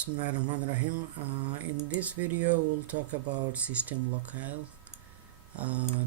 Bismillahirrahmanirrahim. In this video we'll talk about system locale,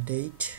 date,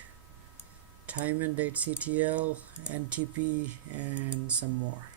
time and date CTL, NTP, and some more.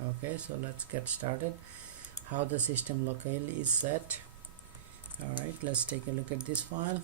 Okay, so let's get started. How the system locale is set. Alright, let's take a look at this file.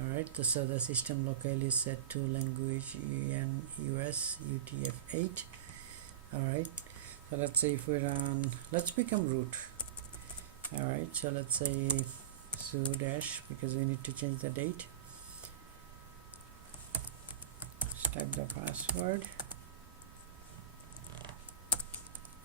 Alright, so the system locale is set to language EN/US UTF-8. Alright, so let's say if we run, let's become root. Alright, so let's say sudo dash, because we need to change the date. Let's type the password.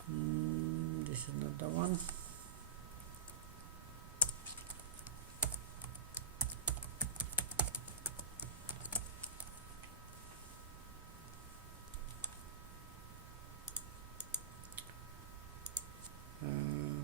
This is not the one.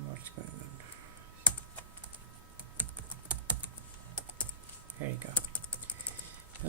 What's going on? Here you go.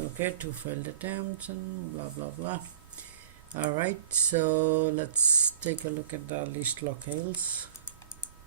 Okay, 2 failed attempts and blah blah blah. Alright, so let's take a look at the list locales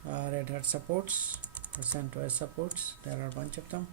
Red Hat supports or CentOS supports. There are a bunch of them.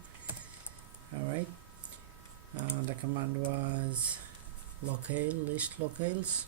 Alright, the command was locale, list locales.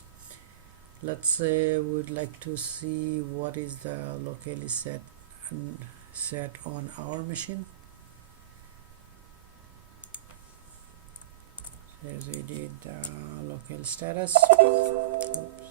Let's say we'd like to see what is the locale is set on our machine. As we did locale status. Oops.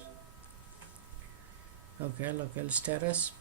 Okay, locale status.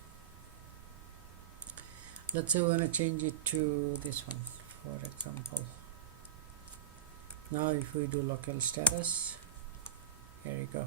Let's say we want to change it to this one, for example. Now if we do locale status, here you go.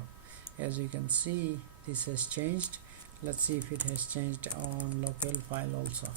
As you can see, this has changed. Let's see if it has changed on locale file also.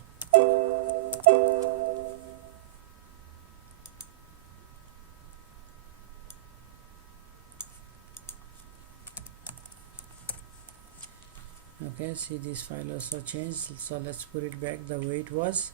Okay, see, this file also changed, so let's put it back the way it was.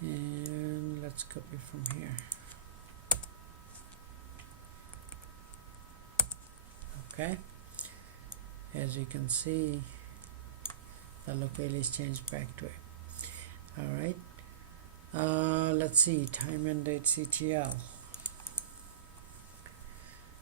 And let's copy from here. Okay, as you can see, the locale is changed back to it. Alright, let's see, time and date CTL.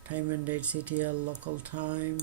Time and date CTL, local time,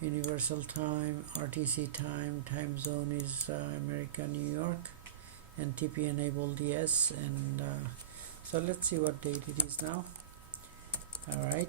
universal time, rhce time, time zone is America, New York, NTP enabled yes, and so let's see what date it is now. Alright,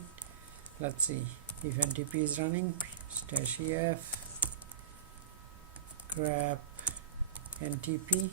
let's see. If NTP is running, -ef grep NTP.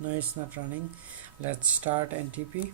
No, it's not running. Let's start NTP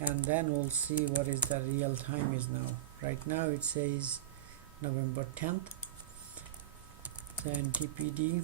and then we'll see what is the real time is now. Right now it says November 10th. So NTPD.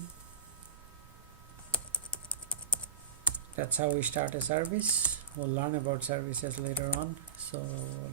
That's how we start a service. We'll learn about services later on. So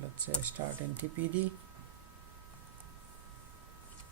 let's say start NTPD.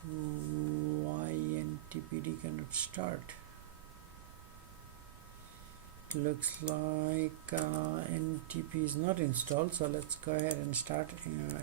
Why NTPD cannot start? Looks like NTP is not installed, so let's go ahead and start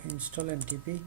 install NTP.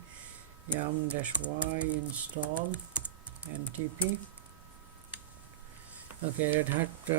yum-y install NTP. Okay, Red Hat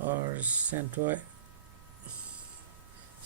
or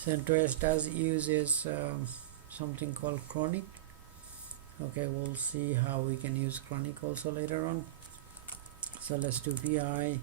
CentOS does uses something called chronic. Okay, we'll see how we can use chronic also later on. So let's do vi,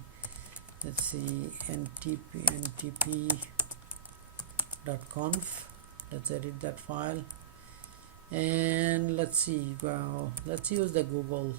let's see, ntp.conf. Let's edit that file and let's see, well, let's use the Google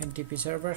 NTP server.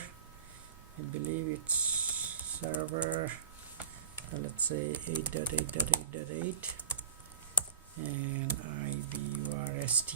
I believe it's server, let's say 8.8.8.8 and iburst.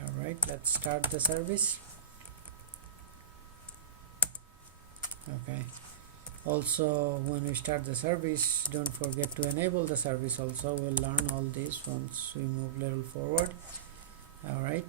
Alright, let's start the service. Okay, also when we start the service, don't forget to enable the service also. We'll learn all this once we move little forward. Alright,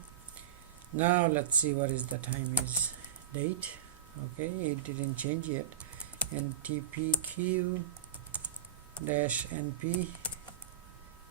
now let's see what is the time is date. Okay, it didn't change yet. ntpq -np.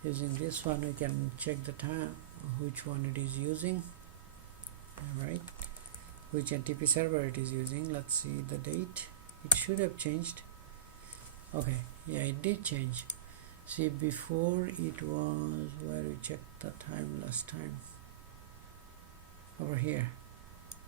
Using this one we can check the time, which one it is using. Alright, which NTP server it is using. Let's see the date. It should have changed. Okay, yeah, it did change. See, before it was, where we checked the time last time, over here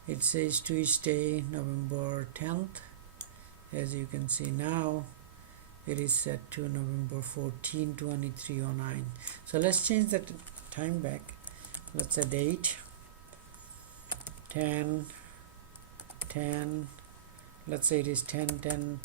it says to stay November 10th. As you can see now, it is set to November 14, 2309. So let's change the time back. Let's say date 10 10. Let's say it is 10 a.m.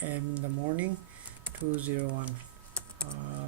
in the morning, 201.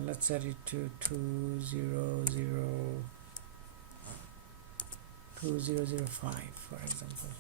Let's set it to 2005, for example.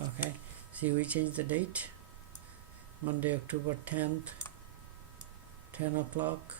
Okay, see, we change the date, Monday, October 10th, 10 o'clock,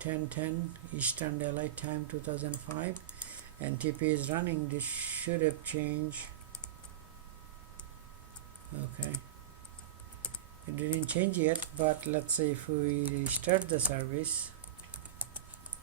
10:10 Eastern Daylight Time, 2005. NTP is running. This should have changed. Okay, it didn't change yet, but let's say if we restart the service,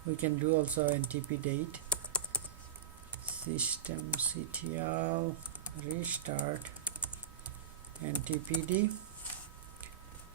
we can do also NTP date, systemctl restart NTPD.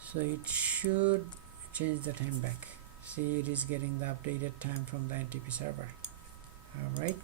So it should change the time back. See, it is getting the updated time from the NTP server. Alright,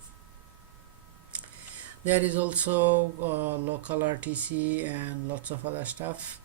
there is also local RTC and lots of other stuff.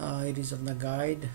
It is on the guide,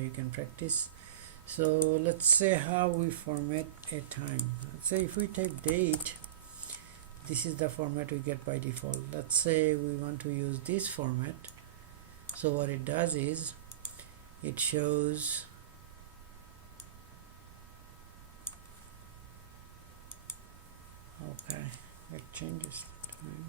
you can practice. So let's say how we format a time. Let's say if we type date, this is the format we get by default. Let's say we want to use this format. So what it does is it shows okay, it changes time.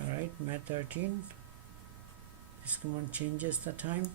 Alright, mat 13, this command changes the time.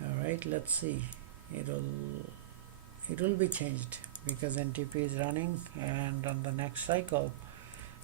Alright, let's see, it will be changed because NTP is running, and on the next cycle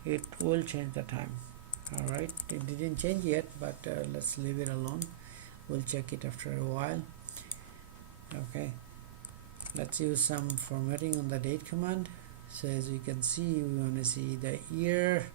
it will change the time. Alright, it didn't change yet, but let's leave it alone. We'll check it after a while. Okay, let's use some formatting on the date command. So as you can see, we want to see the year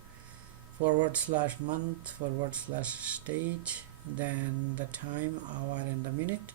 /month /date, then the time, hour, and the minute.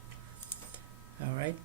Alright,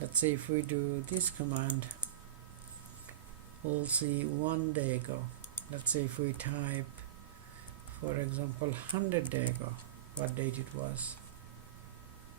let's say if we do this command, we'll see 1 day ago. Let's say if we type, for example, 100 days ago, what date it was.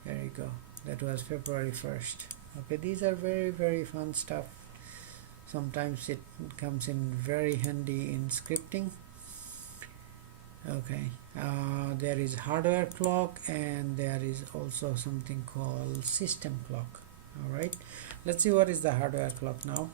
There you go, that was February 1st. Okay, these are very fun stuff. Sometimes it comes in very handy in scripting. Okay, there is hardware clock, and there is also something called system clock. Alright, let's see what is the hardware clock now.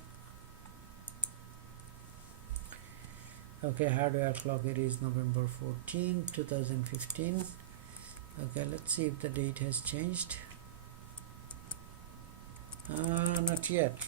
Okay, hardware clock, it is November 14, 2015. Okay, let's see if the date has changed. Not yet.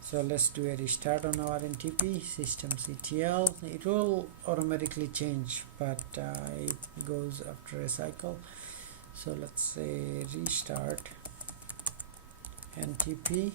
So let's do a restart on our NTP systemctl. It will automatically change, but it goes after a cycle. So let's say restart NTP.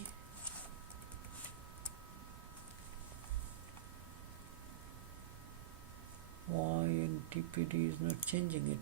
Why NTPD is not changing it?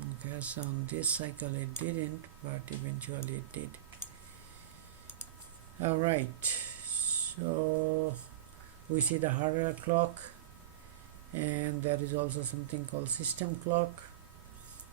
Okay, so on this cycle it didn't, but eventually it did. Alright, so we see the hardware clock, and there is also something called system clock.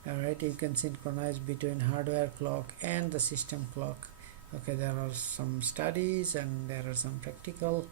Alright, you can synchronize between hardware clock and the system clock. Okay, there are some studies and there are some practical.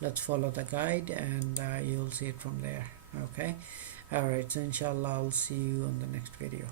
Let's follow the guide, and you'll see it from there. Okay, alright, so inshallah I'll see you on the next video.